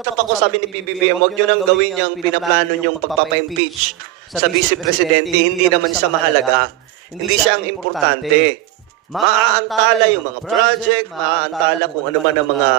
Stop ako, sabi ni PBBM, huwag nyo nang gawin yung pinaplano nyong pagpapa-impeach sa Vice Presidente, hindi naman siya mahalaga. Hindi siya ang importante. Maaantala yung mga project, maaantala kung ano man ang mga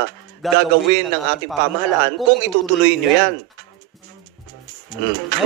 gagawin ng ating pamahalaan kung itutuloy nyo yan.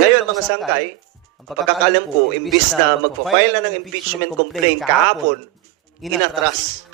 Ngayon, mga sangkay, ang pagkakalam ko, imbis na magpa-file na ng impeachment complaint kahapon, inatras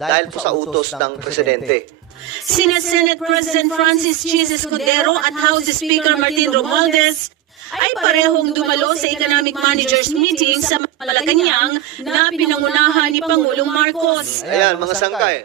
dahil po sa utos ng Presidente. Sina Senate President Francis Chis Escudero at House Speaker Martin Romualdez ay parehong dumalo sa Economic Managers Meeting sa Malacanang na pinangunahan ni Pangulong Marcos. Ayan, mga sangkay.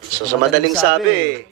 So, sa madaling sabi,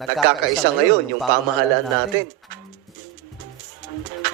nagkakaisa ngayon yung pamahalaan natin.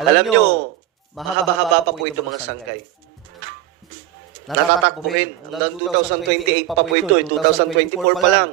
Alam nyo, mahaba-haba pa po ito, mga sangkay. Natatakbuhin. Hanggang 2028 pa po ito. 2024 pa lang.